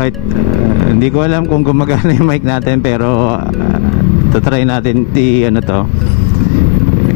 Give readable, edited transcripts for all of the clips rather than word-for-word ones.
Alright, hindi ko alam kung gumagana yung mic natin, pero try natin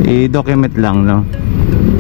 i-document lang, no?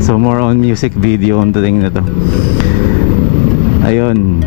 So more on music video on the thing na to. Ayun.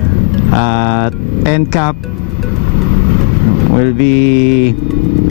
At end cap will be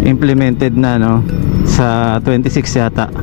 implemented na, no, sa 26 yata.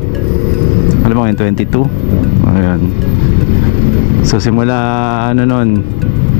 Alam mo, 22. Ayun. So simula nun,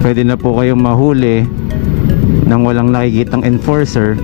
pwede na po kayong mahuli nang walang nakikitang enforcer.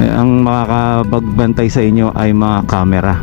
Ang makakapagbantay sa inyo ay mga camera.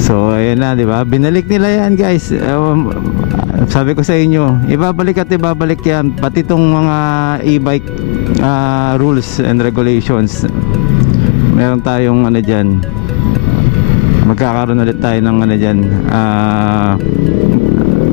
So ayan na, di ba? Binalik nila yan, guys. Sabi ko sa inyo, ibabalik at ibabalik yan. Pati itong mga e-bike rules and regulations. Meron tayong dyan, magkakaroon ulit tayo ng dyan,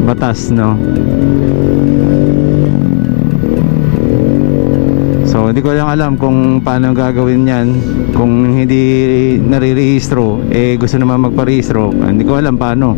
batas, no? So hindi ko lang alam kung paano gagawin yan. Kung hindi nare-rehistro, gusto naman magpa-rehistro, hindi ko alam paano.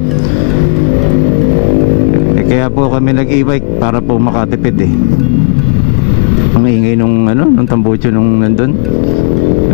Kaya po kami nag-e-bike para po makatipid. Ang ingay nung tambucho nung nandun.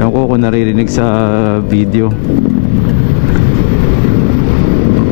Ewan ko kung naririnig sa video.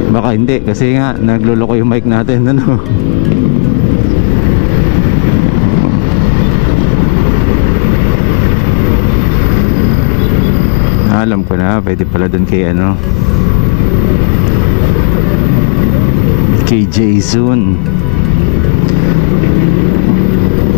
Baka hindi, kasi nga nagluloko yung mic natin, Alam ko na, pwede pala dun kay kay Jason.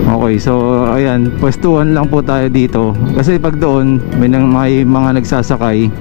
Okay, so ayan, pwestuhan lang po tayo dito. Kasi pag doon may mga nagsasakay,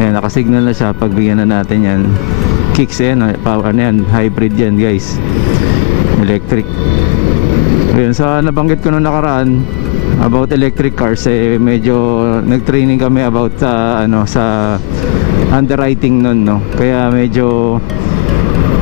ayan, nakasignal na siya. Pagbigyan na natin yan, kicks yan, hybrid yan, guys, electric. Ayun, sa nabanggit ko nung nakaraan about electric cars, medyo nag-training kami about sa underwriting nun, no? Kaya medyo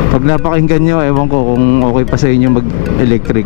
pag napakinggan nyo, ewan ko kung okay pa sa inyo mag-electric.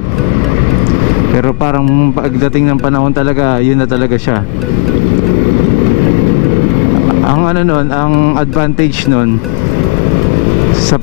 Pero parang pagdating ng panahon talaga, yun na talaga siya. Ang ang advantage nun sa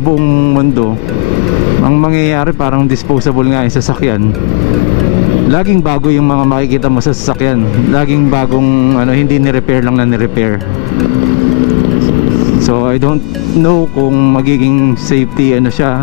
buong mundo, ang mangyayari parang disposable nga yung sasakyan. Laging bago yung mga makikita mo sa sasakyan. Laging bagong hindi ni-repair lang na ni-repair. So I don't know kung magiging safety siya.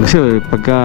Kasi pagka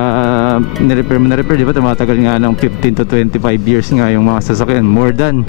ni-repair mo na-repair, di ba, tumatagal nga ng 15 to 25 years nga yung mga sasakyan. More than.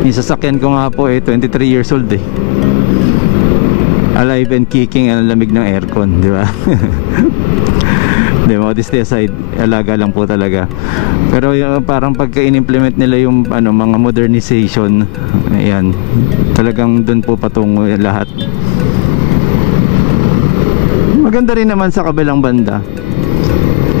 Yung sasakyan ko nga po 23 years old alive and kicking, ang lamig ng aircon, di ba? Modesty aside, alaga lang po talaga. Pero parang pagka in-implement nila yung mga modernization, ayan, talagang dun po patungo lahat. Maganda rin naman sa kabilang banda.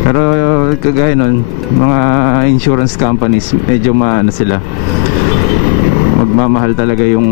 Pero kagaya nun, mga insurance companies, medyo sila, magmamahal talaga yung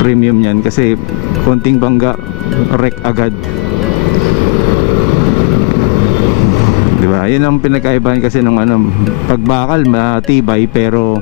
premium niyan, kasi konting bangga, wreck agad. Diba? Yun ang pinagkaibahan kasi nung pagbakal matibay, pero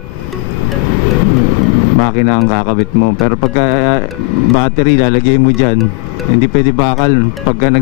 makina ang kakabit mo. Pero pagka battery lalagay mo dyan, hindi pwede bakal. Pagka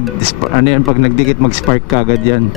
pag nagdikit, mag-spark kagad yan.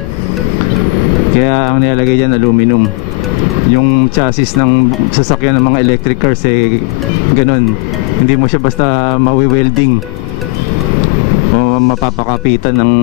Kaya ang nilalagay dyan, aluminum. Yung chassis ng sasakyan ng mga electric cars ganun. Hindi mo siya basta mawi-welding o mapapakapitan ng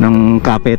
ng kapet.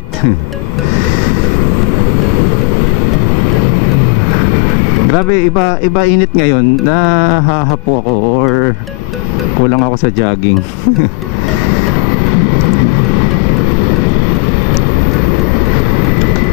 Grabe, iba init ngayon. Nahahapo ako or kulang ako sa jogging.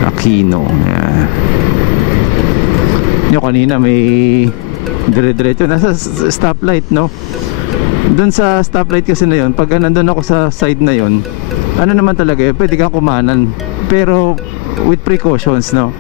Aquino. Yung kanina may dire-diretso nasa stoplight, no? Doon sa stoplight kasi na yun, pag nandun ako sa side na yun, naman talaga pwede kang kumanan, pero with precautions, no?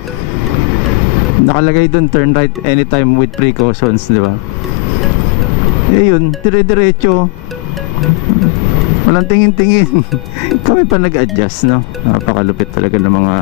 Nakalagay doon turn right anytime with precautions, di ba? Yun, dire-diretso, walang tingin-tingin. Kami pa nag-adjust, no? Napakalupit talaga ng mga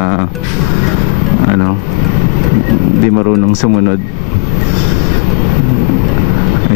di marunong sumunod.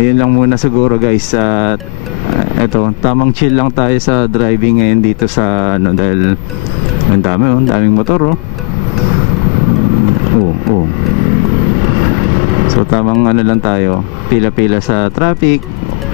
ayun lang muna siguro guys. Eto, tamang chill lang tayo sa driving ngayon dito sa ano, dahil ang daming motor, oh. So tamang ano lang tayo, pila-pila sa traffic,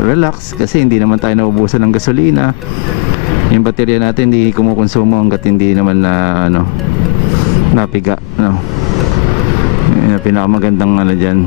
relax, kasi hindi naman tayo naubusan ng gasolina. Yung baterya natin hindi kumukonsumo hanggat hindi naman na ano, napiga, no. Yung pinakamagandang ano dyan,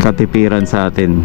katipiran sa atin.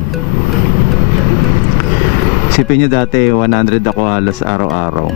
Isipin nyo dati 100 ako halos araw-araw.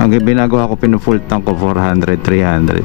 Ang ginagawa ko, pinu-full tank ko 400, 300.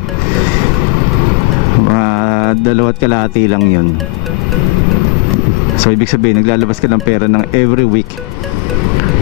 Mga 2 kalahati lang yun. So ibig sabihin naglalabas ka ng pera ng every week,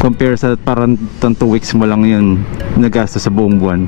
compare sa parang 2 weeks mo lang yun nagasto sa buong buwan.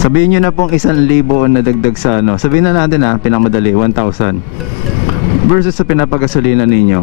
Sabihin nyo na pong 1,000 na dagdag sa ano, sabihin na natin pinakamadali 1,000 versus sa pinapagasolina ninyo.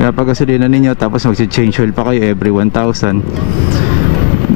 Pinapagasolina ninyo tapos mag-change oil pa kayo every 1,000.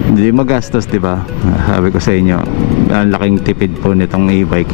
Hindi magastos, di ba? Sabi ko sa inyo, ang laking tipid po nitong e-bike.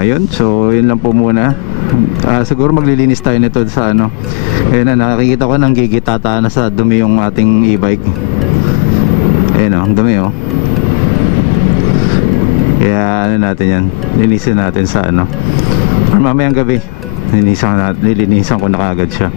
Ayun, so yun lang po muna. Siguro maglilinis tayo nito sa ano. Ayun na, nakikita ko nang gigitata na sa dumi yung ating e-bike. Ayun o, ang dumi o. Kaya ano natin yan, linisin natin sa ano, or mamayang gabi nilinisan ko na kagad siya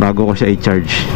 bago ko siya i-charge.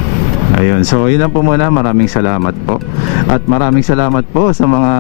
Ayun, so yun lang po muna. Maraming salamat po. At maraming salamat po sa mga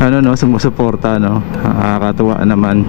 ano no, sumusuporta no. Nakakatuwa naman.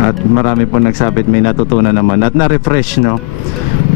At marami po nagsabit, may natutunan naman at na-refresh no.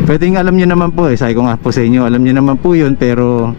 Pwedeng alam nyo naman po sabi ko nga po sa inyo, alam nyo naman po yun, pero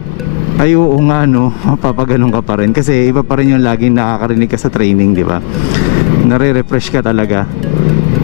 ay oo nga no, mapapaganon ka pa rin kasi iba pa rin yung laging nakakarinig ka sa training, di ba? Nare-refresh ka talaga.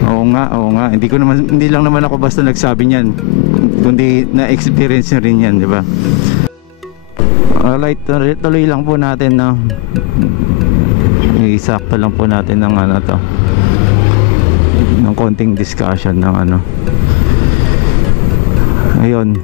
Oo nga, hindi lang naman ako basta nagsabi niyan, kundi na-experience nyo rin yan, di ba? Alright, tuloy lang po natin no. Isakto lang po natin ng ano to, ng konting discussion ng ano. Ayun,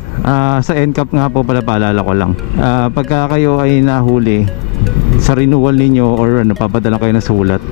sa NCAP nga po pala, paalala ko lang, pagka kayo ay nahuli sa renewal ninyo or ano, papadala kayo ng sulat.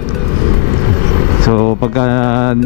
So pagka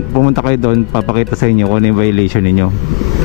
pumunta kayo doon, papakita sa inyo kung ano yung violation ninyo,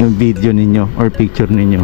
yung video ninyo or picture ninyo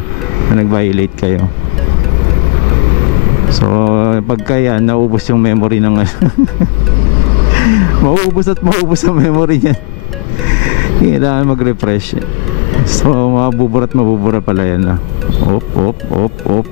na nag-violate kayo. So pagka yan, naubos yung memory ng mauubos ang memory niyan. Kailangan mag-refresh. So mabuburat pala yan op.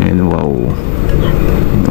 Ayun, wow.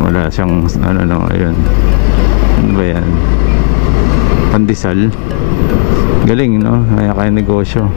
Wala siyang ano no, ayun. Ano ba yan? Pandesal. Galing no, kaya negosyo.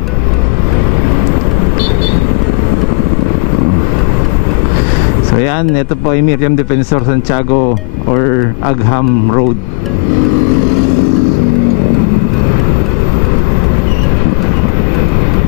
So yan, ito po ay Miriam Defensor Santiago or Agham Road.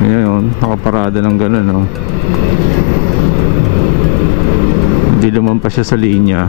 Ngayon, nakaparada ng gano'n no. Hindi naman pa siya sa linya.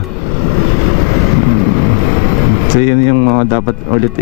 So yun yung mga dapat ulit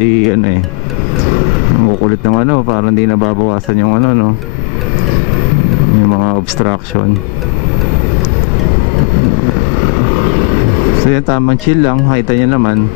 kukulit ng ano, para hindi nababawasan yung ano no, yung mga obstruction. So yan, tamang chill lang. Kita nyo naman,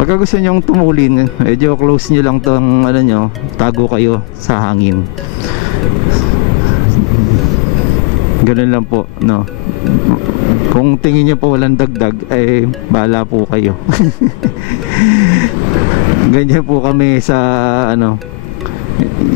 pagka gusto nyong tumulin, medyo close nyo lang tong ano nyo, tago kayo sa hangin. Ganun lang po no. Kung tingin nyo po walang dagdag, ay bahala po kayo. Ganyan po kami sa ano,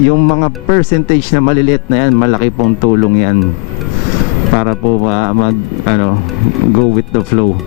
yung mga percentage na maliliit na yan, malaki pong tulong yan para po mag ano, go with the flow.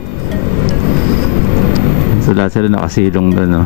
So lahat sila nakasilong doon no.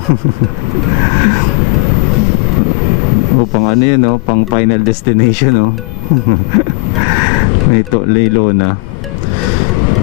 O pang ano yun no, pang final destination no. May lilo na.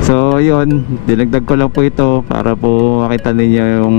So yun, dinagdag ko lang po ito para po makita ninyo yung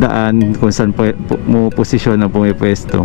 daan kung saan po mo posisyon na pumipwesto.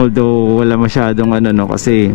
Although wala masyadong ano no, kasi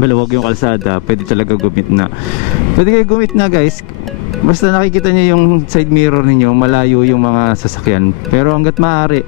maluwag yung kalsada, pwede talaga gumit kayo guys. Basta nakikita nyo yung side mirror ninyo, malayo yung mga sasakyan. Pero hanggat maaari,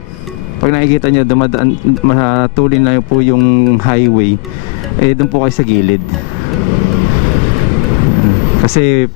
pag nakikita nyo dumadaan, matulin na po yung highway, eh doon po kayo sa gilid. Kasi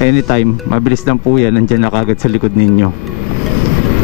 anytime mabilis lang po yan, nandyan na kagad sa likod ninyo.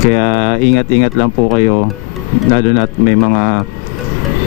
Kaya ingat-ingat lang po kayo, lalo na may mga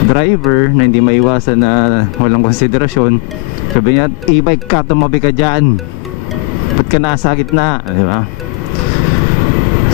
driver na hindi maiwasan na walang konsiderasyon. Sabi niya, e-bike ka, tumabi ka dyan, ba't ka nasa gitna, di ba?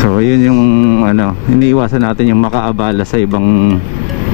So yun yung ano, iniiwasan natin yung makaabala sa ibang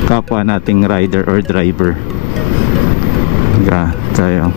kapwa nating rider or driver. Tayo.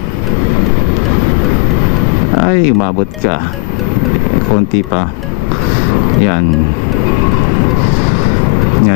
Ay, umabot ka, konti pa. Yan,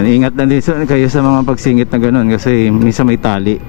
ingat lang din kayo sa mga pagsingit na ganun, kasi minsan may tali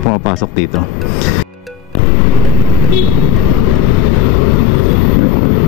pumapasok dito.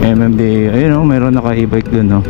MMD, ayun o, mayroon naka e-bike dun, no?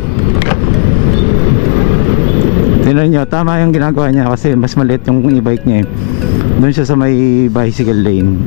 Tingnan nyo, tama yung ginagawa niya kasi mas maliit yung e-bike niya eh. Doon siya sa may bicycle lane.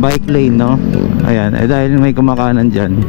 Bike lane, no? Ayan, eh dahil may kumakanan dyan,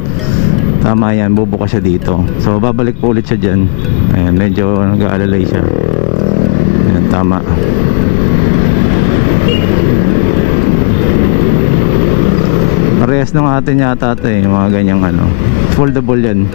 tama yan, bubuka siya dito. So babalik po ulit siya dyan. Ayan, medyo nag-aalalay siya. Ayan, tama. Parehas nung atin yata ito eh, yung mga ganyang ano, foldable yan,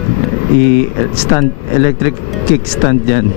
stand, electric kickstand yan,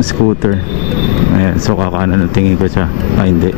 scooter. Ayan, so kakaano, tingin ko siya, hindi.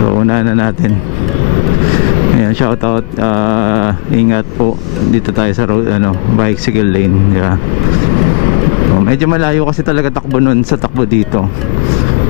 So unahan na natin. Ayan, shout out, ingat po dito tayo sa road, ano, bicycle lane, yeah. So, medyo malayo kasi talaga takbo nun sa takbo dito.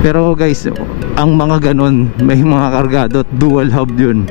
Pero guys, ang mga ganun, may mga kargado at dual hub yun,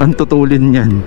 ang tutulin yan.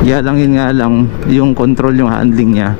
Yalangin nga lang yung control, yung handling niya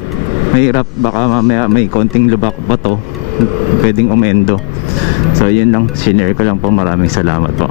mahirap, baka mamaya may konting lubak ba to, pwedeng umendo. So yun lang, shinare ko lang po. Maraming salamat po.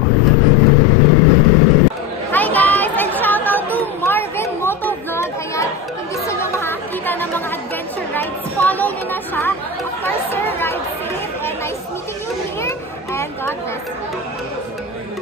Hi guys, and shout out to Marvin Motovlog. Ayan, kung gusto nyo makakita ng mga adventure rides, follow nyo na siya. Of course sir, ride safe and nice meeting you here, and God bless you.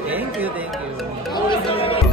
Thank you, thank you.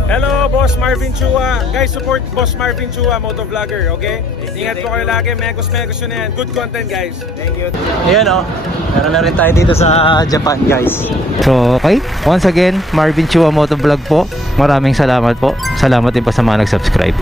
Hello, Boss Marvin Chua. Guys, support Boss Marvin Chua, motovlogger, okay? Ingat po kayo lagi, megos yun yan. Good content, guys. Thank you. Ayan o, meron na rin tayo dito sa Japan, guys. So okay, once again, Marvin Chua Motovlog po. Maraming salamat po. Salamat din po sa mga nag-subscribe.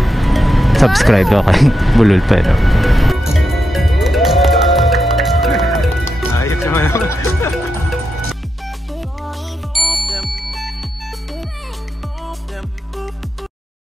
Subscribe, okay. Bulol pa, no?